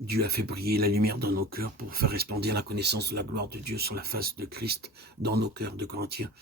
Dieu a fait briller la lumière dans nos cœurs pour faire resplendir la connaissance de la gloire de Dieu sur la face de Christ dans nos cœurs, de Corinthiens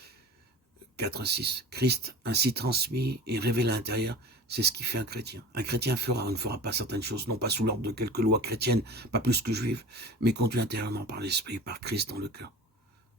4, 6. Christ ainsi transmis et révélé à l'intérieur, c'est ce qui fait un chrétien. Un chrétien fera ou ne fera pas certaines choses, non pas sous l'ordre de quelques lois chrétiennes, pas plus que juives, mais conduit intérieurement par l'Esprit, par Christ dans le cœur.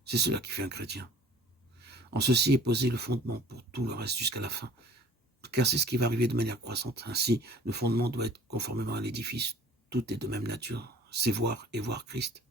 C'est cela qui fait un chrétien. En ceci est posé le fondement pour tout le reste jusqu'à la fin, car c'est ce qui va arriver de manière croissante. Ainsi, le fondement doit être conformément à l'édifice. Tout est de même nature, c'est voir et voir Christ.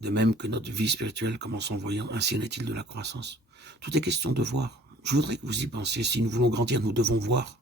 De même que notre vie spirituelle commence en voyant, ainsi en est-il de la croissance. Tout est question de voir. Je voudrais que vous y pensiez. Si nous voulons grandir, nous devons voir.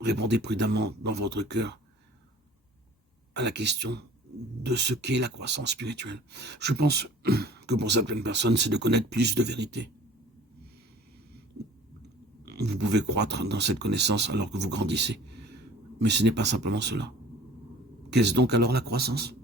Répondez prudemment dans votre cœur à la question de ce qu'est la croissance spirituelle. Je pense que pour certaines personnes, c'est de connaître plus de vérité. Vous pouvez croître dans cette connaissance alors que vous grandissez. Mais ce n'est pas simplement cela. Qu'est-ce donc alors la croissance?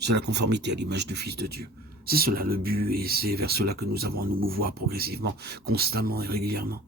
C'est la conformité à l'image du Fils de Dieu. C'est cela le but et c'est vers cela que nous avons à nous mouvoir progressivement, constamment et régulièrement.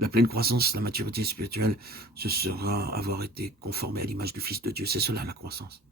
La pleine croissance, la maturité spirituelle, ce sera avoir été conformé à l'image du Fils de Dieu. C'est cela la croissance.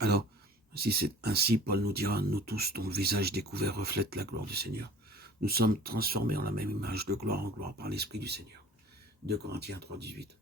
Alors, si c'est ainsi, Paul nous dira, nous tous dont le visage découvert reflète la gloire du Seigneur. Nous sommes transformés en la même image de gloire en gloire par l'Esprit du Seigneur. 2 Corinthiens 3, 18.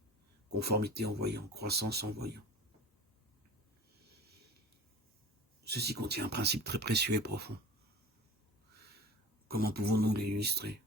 Conformité en voyant, croissance en voyant. Ceci contient un principe très précieux et profond. Comment pouvons-nous l'illustrer?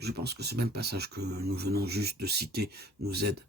Je pense que ce même passage que nous venons juste de citer nous aide.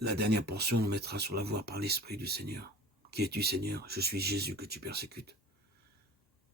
La dernière portion nous mettra sur la voie par l'Esprit du Seigneur. Qui es-tu, Seigneur? Je suis Jésus que tu persécutes.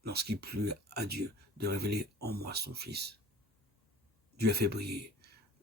Lorsqu'il plut à Dieu de révéler en moi son Fils, Dieu a fait briller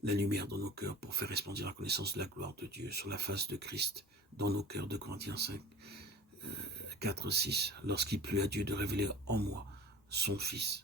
la lumière dans nos cœurs pour faire resplendir la connaissance de la gloire de Dieu sur la face de Christ dans nos cœurs, de Corinthiens 5, 4, 6. Lorsqu'il plut à Dieu de révéler en moi son Fils,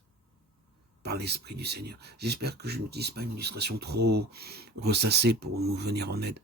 par l'Esprit du Seigneur. J'espère que je n'utilise pas une illustration trop ressassée pour nous venir en aide.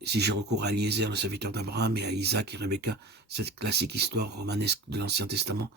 Si je recours à Eliezer, le serviteur d'Abraham, et à Isaac et Rebecca, cette classique histoire romanesque de l'Ancien Testament,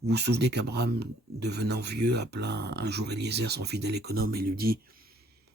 vous vous souvenez qu'Abraham, devenant vieux, appela un jour Eliezer, son fidèle économe, et lui dit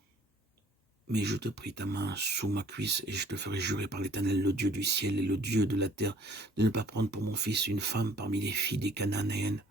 « Mais je te prie ta main sous ma cuisse, et je te ferai jurer par l'Éternel, le Dieu du ciel et le Dieu de la terre, de ne pas prendre pour mon fils une femme parmi les filles des Cananéennes,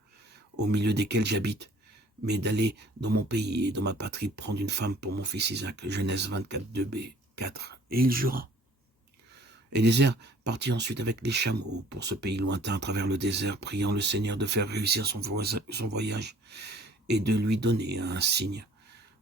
au milieu desquelles j'habite, mais d'aller dans mon pays et dans ma patrie prendre une femme pour mon fils Isaac. » Genèse 24, 2b, 4. Et il jura. Eliezer partit ensuite avec les chameaux pour ce pays lointain à travers le désert, priant le Seigneur de faire réussir son voyage et de lui donner un signe.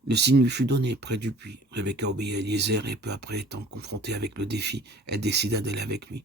Le signe lui fut donné près du puits. Rebecca obéit à Eliezer et peu après, étant confrontée avec le défi, elle décida d'aller avec lui.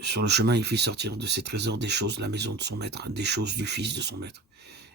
Sur le chemin, il fit sortir de ses trésors des choses de la maison de son maître, des choses du fils de son maître,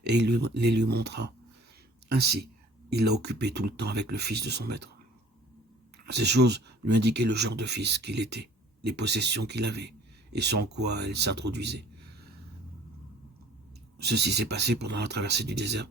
et il les lui montra. Ainsi, il l'a occupé tout le temps avec le fils de son maître. Ces choses lui indiquaient le genre de fils qu'il était, les possessions qu'il avait, et ce en quoi elle s'introduisait. Ceci s'est passé pendant la traversée du désert,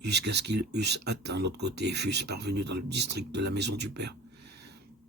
jusqu'à ce qu'ils eussent atteint l'autre côté et fussent parvenus dans le district de la maison du père.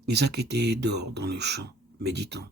Isaac était dehors dans le champ, méditant.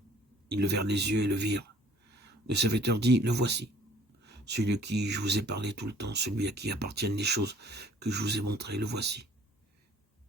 Ils levèrent les yeux et le virent. Le serviteur dit, « Le voici, celui de qui je vous ai parlé tout le temps, celui à qui appartiennent les choses que je vous ai montrées, le voici. »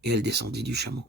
Et elle descendit du chameau.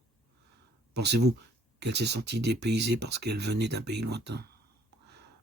Pensez-vous qu'elle s'est sentie dépaysée parce qu'elle venait d'un pays lointain?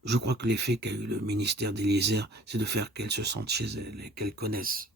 Je crois que l'effet qu'a eu le ministère d'Eliezer, c'est de faire qu'elle se sente chez elle et qu'elle connaisse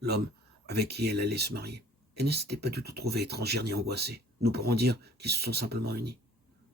l'homme avec qui elle allait se marier. Elle ne s'était pas du tout trouvée étrangère ni angoissée. Nous pourrons dire qu'ils se sont simplement unis.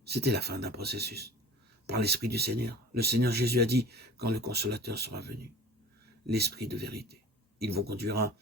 C'était la fin d'un processus. Par l'Esprit du Seigneur, le Seigneur Jésus a dit, quand le Consolateur sera venu, l'Esprit de vérité, il vous conduira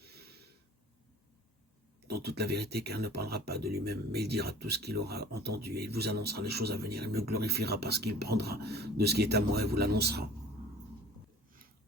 dans toute la vérité, car il ne parlera pas de lui-même, mais il dira tout ce qu'il aura entendu, et il vous annoncera les choses à venir, il me glorifiera parce qu'il prendra de ce qui est à moi et vous l'annoncera.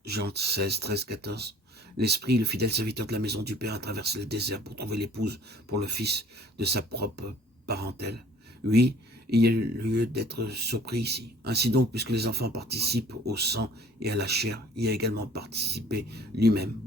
Jean 16, 13, 14. L'Esprit, le fidèle serviteur de la maison du Père, a traversé le désert pour trouver l'épouse pour le fils de sa propre parentèle. Oui, il y a lieu d'être surpris ici. Ainsi donc, puisque les enfants participent au sang et à la chair, il a également participé lui-même.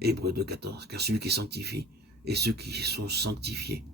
Hébreux 2, 14. Car celui qui sanctifie et ceux qui sont sanctifiés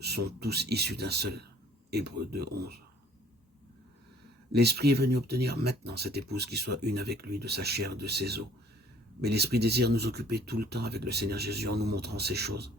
sont tous issus d'un seul. Hébreux 2, 11. L'Esprit est venu obtenir maintenant cette épouse qui soit une avec lui de sa chair, de ses os. Mais l'Esprit désire nous occuper tout le temps avec le Seigneur Jésus en nous montrant ces choses,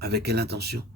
Avec quelle intention?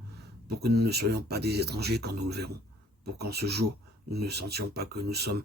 Pour que nous ne soyons pas des étrangers quand nous le verrons. Pour qu'en ce jour, nous ne sentions pas que nous sommes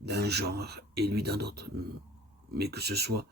d'un genre et lui d'un autre. Mais que ce soit,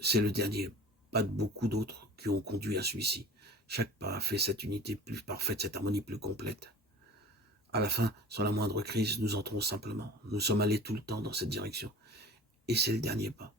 c'est le dernier, pas de beaucoup d'autres qui ont conduit à celui-ci. Chaque pas a fait cette unité plus parfaite, cette harmonie plus complète. À la fin, sans la moindre crise, nous entrons simplement. Nous sommes allés tout le temps dans cette direction. Et c'est le dernier pas.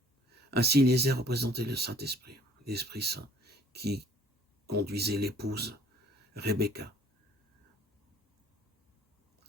Ainsi, Eliezer représentait le Saint-Esprit, l'Esprit Saint, qui conduisait l'épouse, Rebecca,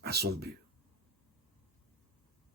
à son but.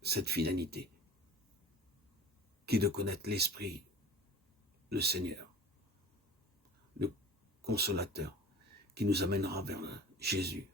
Cette finalité, qui est de connaître l'Esprit, le Seigneur, le Consolateur, qui nous amènera vers Jésus.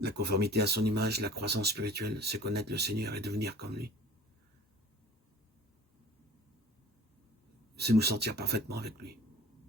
La conformité à son image, la croissance spirituelle, c'est connaître le Seigneur et devenir comme lui. C'est nous sentir parfaitement avec lui,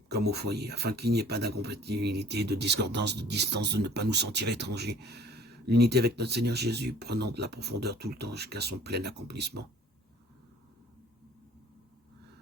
comme au foyer, afin qu'il n'y ait pas d'incompatibilité, de discordance, de distance, de ne pas nous sentir étrangers. L'unité avec notre Seigneur Jésus, prenant de la profondeur tout le temps jusqu'à son plein accomplissement.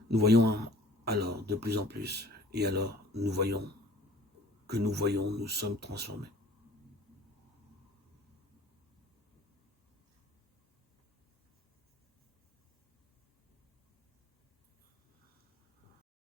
Nous voyons alors de plus en plus, et alors nous voyons, nous sommes transformés.